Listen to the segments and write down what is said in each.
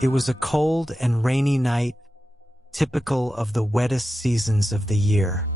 It was a cold and rainy night, typical of the wettest seasons of the year.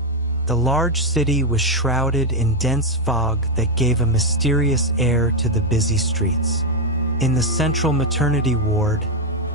The large city was shrouded in dense fog that gave a mysterious air to the busy streets. In the central maternity ward,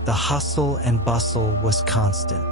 the hustle and bustle was constant.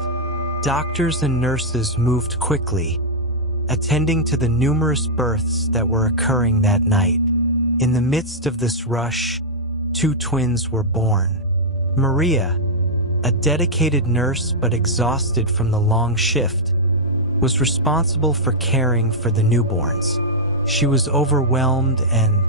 Doctors and nurses moved quickly, attending to the numerous births that were occurring that night. In the midst of this rush, 2 twins were born. Maria, a dedicated nurse but exhausted from the long shift, was responsible for caring for the newborns. She was overwhelmed and,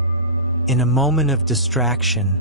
in a moment of distraction,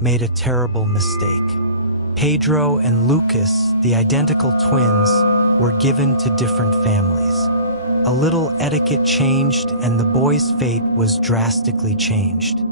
made a terrible mistake. Pedro and Lucas, the identical twins, were given to different families. A little etiquette changed and the boy's fate was drastically changed.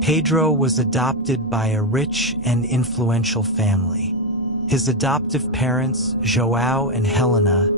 Pedro was adopted by a rich and influential family. His adoptive parents, João and Helena,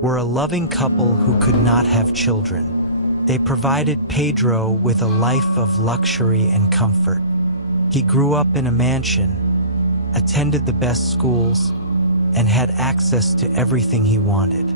were a loving couple who could not have children. They provided Pedro with a life of luxury and comfort. He grew up in a mansion, attended the best schools, and had access to everything he wanted.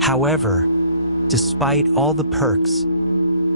However, despite all the perks,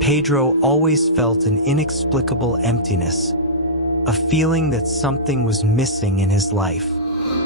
Pedro always felt an inexplicable emptiness, a feeling that something was missing in his life.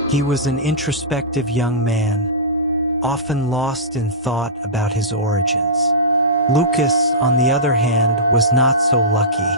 He was an introspective young man, often lost in thought about his origins. Lucas, on the other hand, was not so lucky.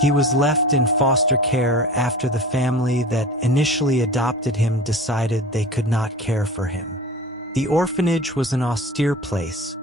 He was left in foster care after the family that initially adopted him decided they could not care for him. The orphanage was an austere place,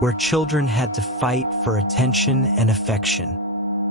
where children had to fight for attention and affection.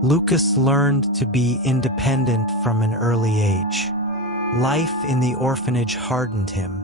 Lucas learned to be independent from an early age. Life in the orphanage hardened him,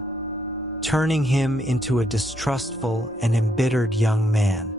turning him into a distrustful and embittered young man.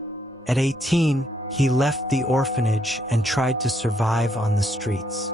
At 18, he left the orphanage and tried to survive on the streets.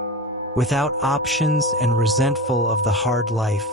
Without options and resentful of the hard life,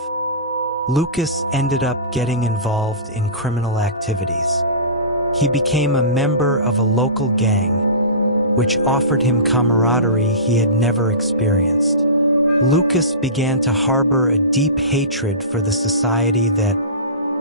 Lucas ended up getting involved in criminal activities. He became a member of a local gang, which offered him camaraderie he had never experienced. Lucas began to harbor a deep hatred for the society that,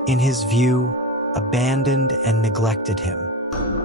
in his view, abandoned and neglected him.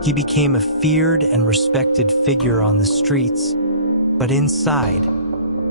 He became a feared and respected figure on the streets, but inside,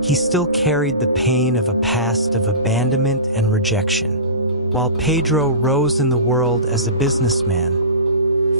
he still carried the pain of a past of abandonment and rejection. While Pedro rose in the world as a businessman,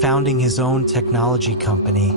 founding his own technology company,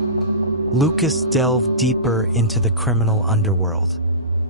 Lucas delved deeper into the criminal underworld.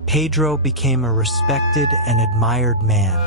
Pedro became a respected and admired man,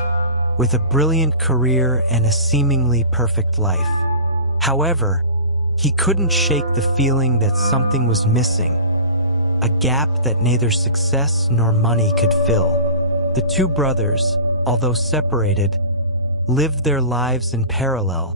with a brilliant career and a seemingly perfect life. However, he couldn't shake the feeling that something was missing, a gap that neither success nor money could fill. The 2 brothers, although separated, lived their lives in parallel,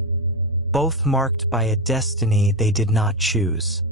both marked by a destiny they did not choose.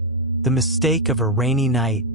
The mistake of a rainy night,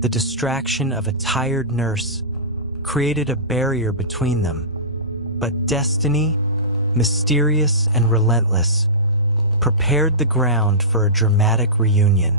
the distraction of a tired nurse, created a barrier between them. But destiny, mysterious and relentless, prepared the ground for a dramatic reunion.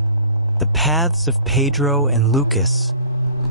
The paths of Pedro and Lucas,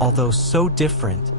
although so different,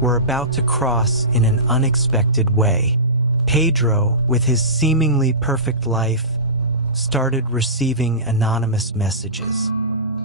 were about to cross in an unexpected way. Pedro, with his seemingly perfect life, started receiving anonymous messages.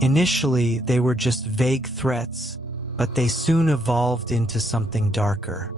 Initially, they were just vague threats, but they soon evolved into something darker.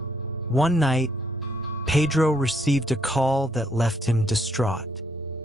One night, Pedro received a call that left him distraught.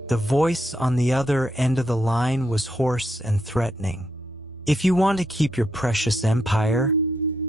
The voice on the other end of the line was hoarse and threatening. "If you want to keep your precious empire,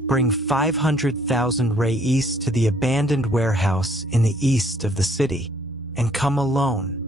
bring 500,000 reis to the abandoned warehouse in the east of the city, and come alone.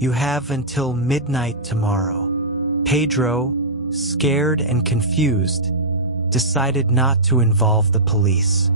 You have until midnight tomorrow." Pedro, scared and confused, decided not to involve the police.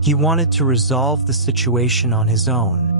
He wanted to resolve the situation on his own,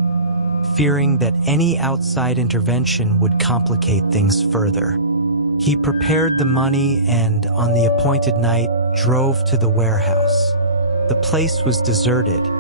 fearing that any outside intervention would complicate things further. He prepared the money and, on the appointed night, drove to the warehouse. The place was deserted,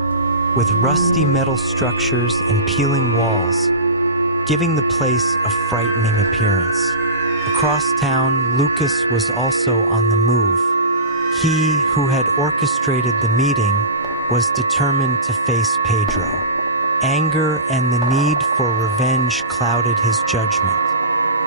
with rusty metal structures and peeling walls, giving the place a frightening appearance. Across town, Lucas was also on the move. He, who had orchestrated the meeting, was determined to face Pedro. Anger and the need for revenge clouded his judgment.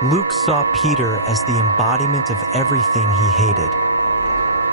Luke saw Peter as the embodiment of everything he hated: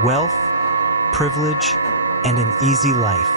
wealth, privilege, and an easy life.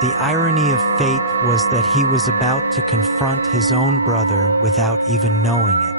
The irony of fate was that he was about to confront his own brother without even knowing it.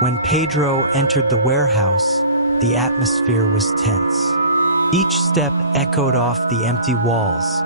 When Pedro entered the warehouse, the atmosphere was tense. Each step echoed off the empty walls,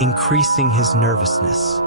increasing his nervousness.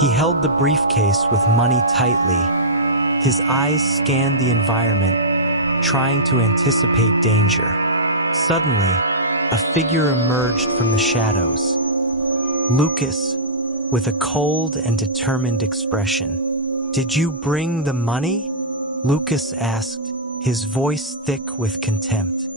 He held the briefcase with money tightly. His eyes scanned the environment, trying to anticipate danger. Suddenly, a figure emerged from the shadows. Lucas, with a cold and determined expression. "Did you bring the money?" Lucas asked, his voice thick with contempt.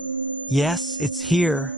"Yes, it's here,"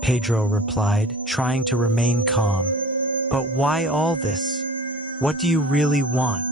Pedro replied, trying to remain calm. "But why all this? What do you really want?"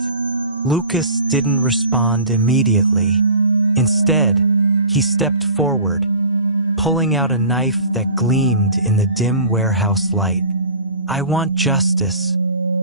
Lucas didn't respond immediately. Instead, he stepped forward, pulling out a knife that gleamed in the dim warehouse light. "I want justice.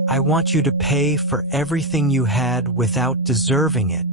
I want you to pay for everything you had without deserving it."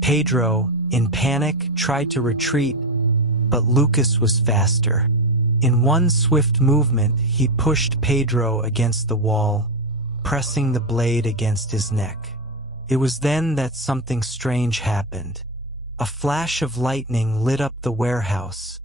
Pedro, in panic, tried to retreat, but Lucas was faster. In one swift movement, he pushed Pedro against the wall, pressing the blade against his neck. It was then that something strange happened. A flash of lightning lit up the warehouse,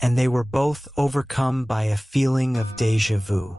and they were both overcome by a feeling of déjà vu.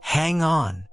"Hang on!"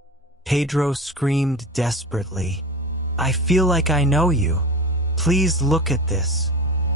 Pedro screamed desperately. "I feel like I know you. Please look at this."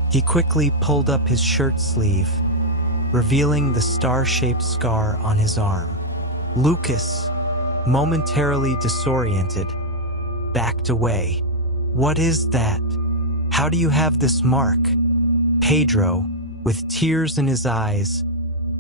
He quickly pulled up his shirt sleeve, revealing the star-shaped scar on his arm. Lucas, momentarily disoriented, backed away. "What is that? How do you have this mark?" Pedro, with tears in his eyes,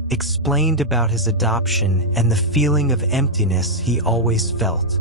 explained about his adoption and the feeling of emptiness he always felt.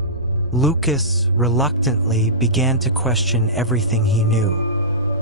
Lucas reluctantly began to question everything he knew.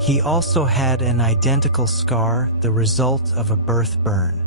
He also had an identical scar, the result of a birth burn.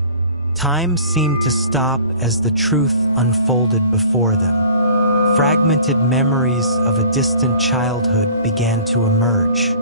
Time seemed to stop as the truth unfolded before them. Fragmented memories of a distant childhood began to emerge.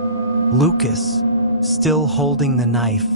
Lucas, still holding the knife,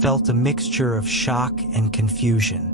felt a mixture of shock and confusion.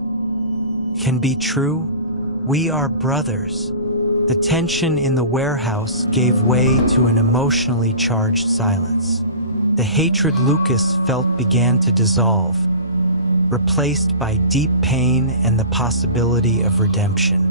Can be true? We are brothers. The tension in the warehouse gave way to an emotionally charged silence. The hatred Lucas felt began to dissolve, replaced by deep pain and the possibility of redemption.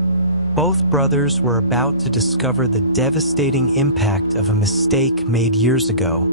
Both brothers were about to discover the devastating impact of a mistake made years ago,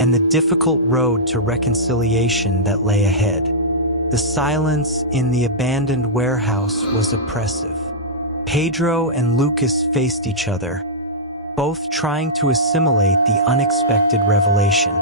and the difficult road to reconciliation that lay ahead. The silence in the abandoned warehouse was oppressive. Pedro and Lucas faced each other, both trying to assimilate the unexpected revelation.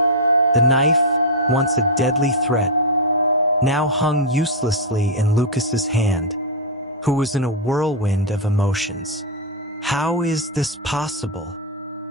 The knife, once a deadly threat, now hung uselessly in Lucas's hand, who was in a whirlwind of emotions. "How is this possible?"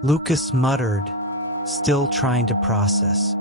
Lucas muttered, still trying to process.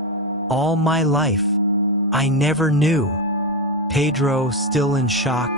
"All my life, I never knew." Pedro, still in shock,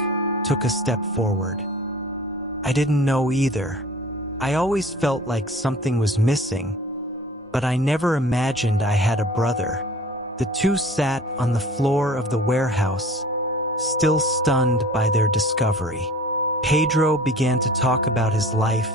took a step forward. "I didn't know either. I always felt like something was missing, but I never imagined I had a brother." The two sat on the floor of the warehouse, still stunned by their discovery. Pedro began to talk about his life,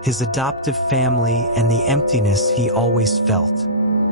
his adoptive family, and the emptiness he always felt.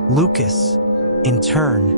Lucas, in turn,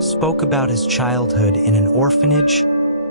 spoke about his childhood in an orphanage,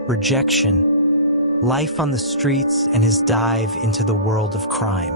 rejection, life on the streets, and his dive into the world of crime.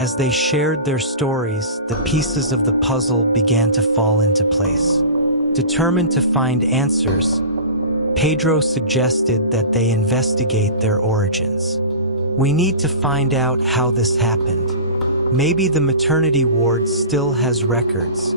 As they shared their stories, the pieces of the puzzle began to fall into place. Determined to find answers, Pedro suggested that they investigate their origins. "We need to find out how this happened. Maybe the maternity ward still has records,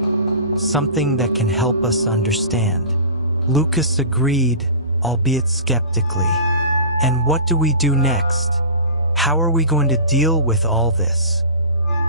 something that can help us understand." Lucas agreed, albeit skeptically. "And what do we do next? How are we going to deal with all this?"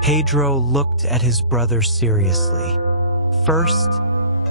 Pedro looked at his brother seriously. "First,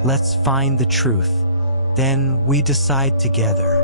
let's find the truth. Then we decide together."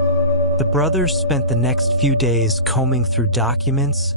The brothers spent the next few days combing through documents,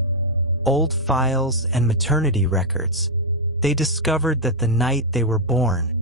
old files, and maternity records. They discovered that the night they were born,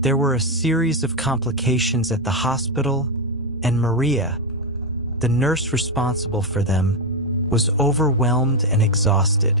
there were a series of complications at the hospital, and Maria, the nurse responsible for them, was overwhelmed and exhausted.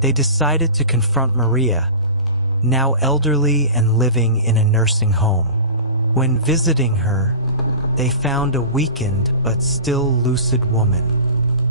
They decided to confront Maria, now elderly and living in a nursing home. When visiting her, they found a weakened but still lucid woman.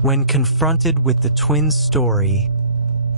When confronted with the twins' story,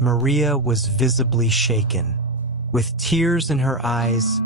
Maria was visibly shaken. With tears in her eyes,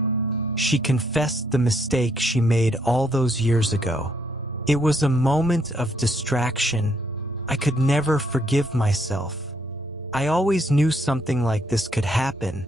she confessed the mistake she made all those years ago. It was a moment of distraction. I could never forgive myself. I always knew something like this could happen,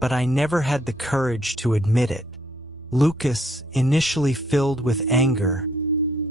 but I never had the courage to admit it. Lucas, initially filled with anger,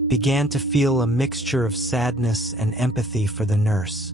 began to feel a mixture of sadness and empathy for the nurse.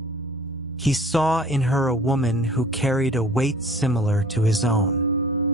He saw in her a woman who carried a weight similar to his own.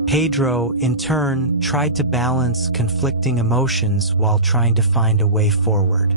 Pedro, in turn, tried to balance conflicting emotions while trying to find a way forward.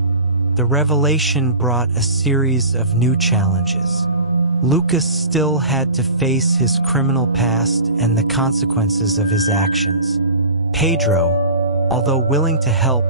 The revelation brought a series of new challenges. Lucas still had to face his criminal past and the consequences of his actions. Pedro, although willing to help,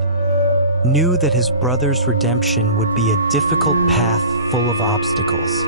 knew that his brother's redemption would be a difficult path full of obstacles.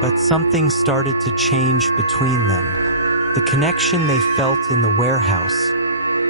But something started to change between them. The connection they felt in the warehouse,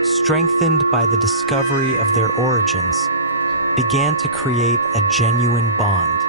strengthened by the discovery of their origins, began to create a genuine bond.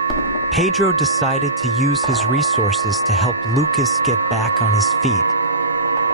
Pedro decided to use his resources to help Lucas get back on his feet,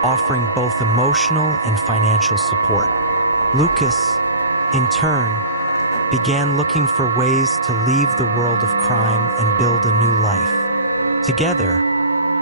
offering both emotional and financial support. Lucas, in turn, began looking for ways to leave the world of crime and build a new life. Together,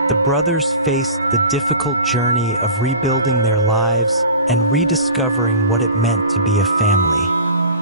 the brothers faced the difficult journey of rebuilding their lives and rediscovering what it meant to be a family.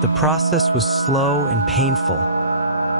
The process was slow and painful,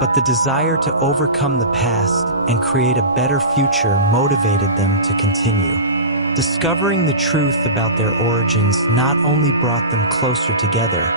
but the desire to overcome the past and create a better future motivated them to continue. Discovering the truth about their origins not only brought them closer together,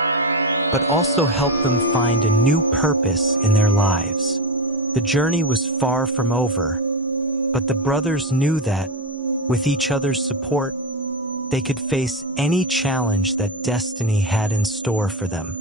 but also helped them find a new purpose in their lives. The journey was far from over, but the brothers knew that, with each other's support, they could face any challenge that destiny had in store for them.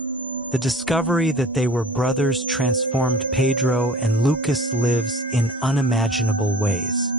The discovery that they were brothers transformed Pedro and Lucas' lives in unimaginable ways.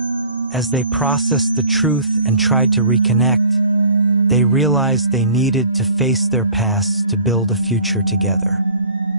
As they processed the truth and tried to reconnect, they realized they needed to face their pasts to build a future together.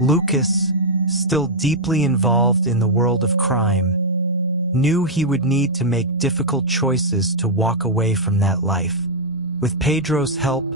Lucas, still deeply involved in the world of crime, knew he would need to make difficult choices to walk away from that life. With Pedro's help,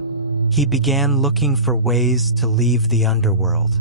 he began looking for ways to leave the underworld.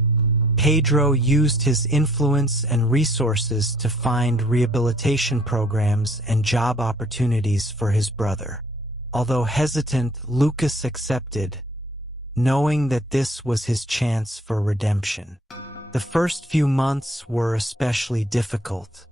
Pedro used his influence and resources to find rehabilitation programs and job opportunities for his brother. Although hesitant, Lucas accepted, knowing that this was his chance for redemption. The first few months were especially difficult.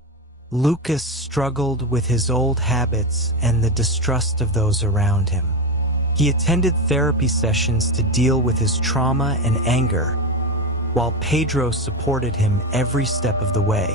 Lucas struggled with his old habits and the distrust of those around him. He attended therapy sessions to deal with his trauma and anger, while Pedro supported him every step of the way.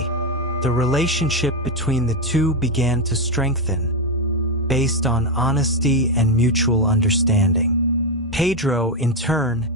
The relationship between the two began to strengthen, based on honesty and mutual understanding. Pedro, in turn,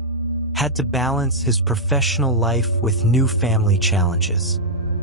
had to balance his professional life with new family challenges.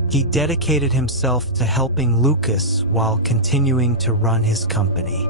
He dedicated himself to helping Lucas while continuing to run his company.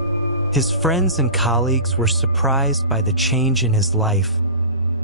His friends and colleagues were surprised by the change in his life,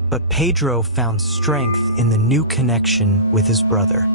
but Pedro found strength in the new connection with his brother.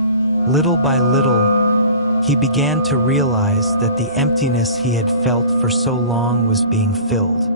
Little by little, he began to realize that the emptiness he had felt for so long was being filled.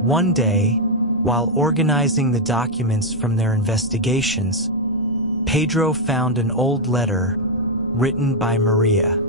One day, while organizing the documents from their investigations, Pedro found an old letter written by Maria.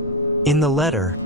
In the letter,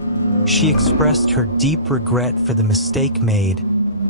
she expressed her deep regret for the mistake made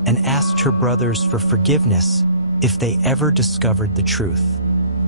and asked her brothers for forgiveness if they ever discovered the truth.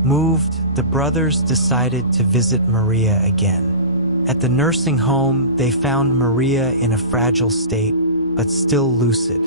Moved, the brothers decided to visit Maria again. At the nursing home, they found Maria in a fragile state, but still lucid.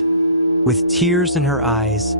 With tears in her eyes,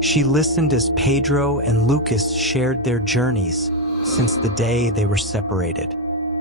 She listened as Pedro and Lucas shared their journeys since the day they were separated.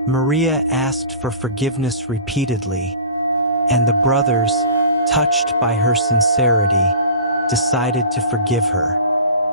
Maria asked for forgiveness repeatedly, and the brothers, touched by her sincerity, decided to forgive her.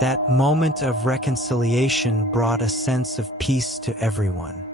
That moment of reconciliation brought a sense of peace to everyone.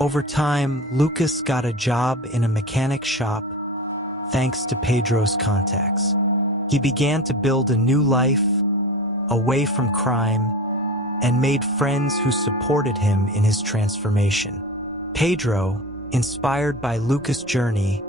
Over time, Lucas got a job in a mechanic shop thanks to Pedro's contacts. He began to build a new life away from crime and made friends who supported him in his transformation. Pedro, inspired by Lucas' journey,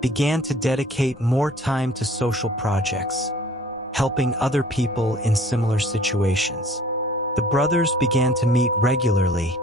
began to dedicate more time to social projects, helping other people in similar situations. The brothers began to meet regularly,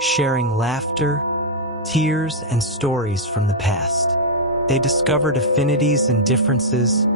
sharing laughter, tears, and stories from the past. They discovered affinities and differences,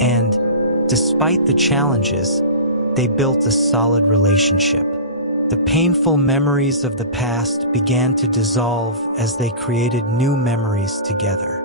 and, despite the challenges, they built a solid relationship. The painful memories of the past began to dissolve as they created new memories together.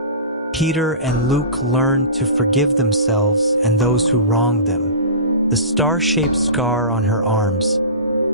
Peter and Luke learned to forgive themselves and those who wronged them. The star-shaped scar on her arms,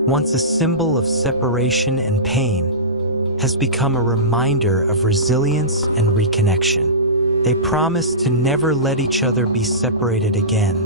once a symbol of separation and pain, has become a reminder of resilience and reconnection. They promised to never let each other be separated again,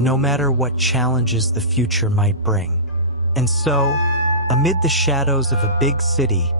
no matter what challenges the future might bring. And so, amid the shadows of a big city,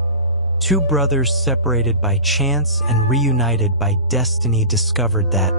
two brothers separated by chance and reunited by destiny discovered that,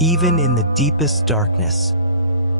even in the deepest darkness,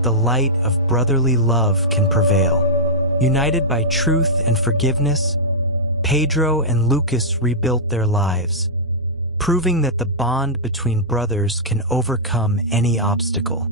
the light of brotherly love can prevail. United by truth and forgiveness, Pedro and Lucas rebuilt their lives, proving that the bond between brothers can overcome any obstacle.